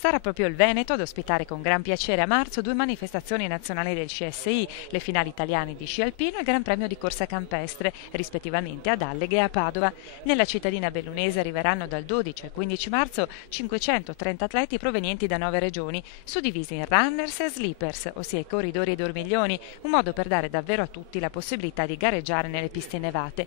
Sarà proprio il Veneto ad ospitare con gran piacere a marzo due manifestazioni nazionali del CSI, le finali italiane di sci alpino e il Gran Premio di corsa campestre, rispettivamente ad Alleghe e a Padova. Nella cittadina bellunese arriveranno dal 12 al 15 marzo 530 atleti provenienti da 9 regioni, suddivisi in runners e sleepers, ossia i corridori e dormiglioni, un modo per dare davvero a tutti la possibilità di gareggiare nelle piste nevate.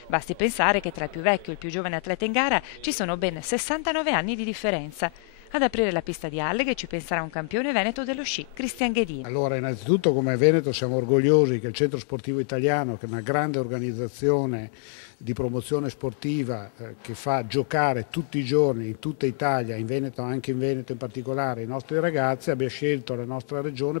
Basti pensare che tra il più vecchio e il più giovane atleta in gara ci sono ben 69 anni di differenza. Ad aprire la pista di Alleghe ci penserà un campione veneto dello sci, Cristian Ghedin. Allora, innanzitutto come Veneto siamo orgogliosi che il Centro Sportivo Italiano, che è una grande organizzazione di promozione sportiva che fa giocare tutti i giorni in tutta Italia, in Veneto, anche in Veneto in particolare, i nostri ragazzi, abbia scelto la nostra regione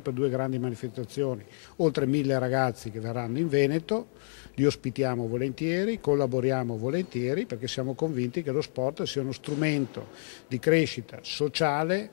per due grandi manifestazioni. Oltre 1000 ragazzi che verranno in Veneto, li ospitiamo volentieri, collaboriamo volentieri perché siamo convinti che lo sport sia uno strumento di crescita sociale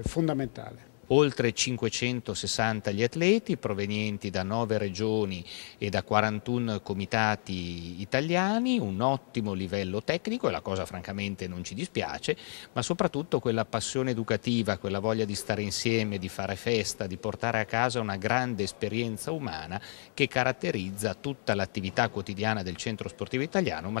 fondamentale. Oltre 560 gli atleti provenienti da 9 regioni e da 41 comitati italiani, un ottimo livello tecnico e la cosa francamente non ci dispiace, ma soprattutto quella passione educativa, quella voglia di stare insieme, di fare festa, di portare a casa una grande esperienza umana che caratterizza tutta l'attività quotidiana del Centro Sportivo Italiano, ma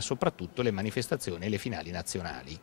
soprattutto le manifestazioni e le finali nazionali.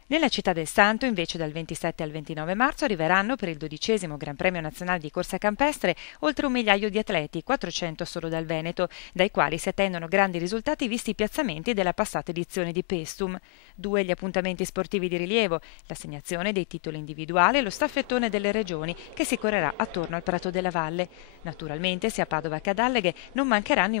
Nella città del Santo, invece, dal 27 al 29 marzo arriveranno per il 12° Gran Premio Nazionale di Corsa Campestre oltre 1 migliaio di atleti, 400 solo dal Veneto, dai quali si attendono grandi risultati visti i piazzamenti della passata edizione di Pestum. 2 gli appuntamenti sportivi di rilievo, l'assegnazione dei titoli individuali e lo staffettone delle regioni che si correrà attorno al Prato della Valle. Naturalmente, sia a Padova che ad Alleghe non mancheranno i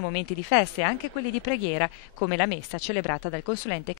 momenti di festa e anche quelli di preghiera, come la messa celebrata dal consulente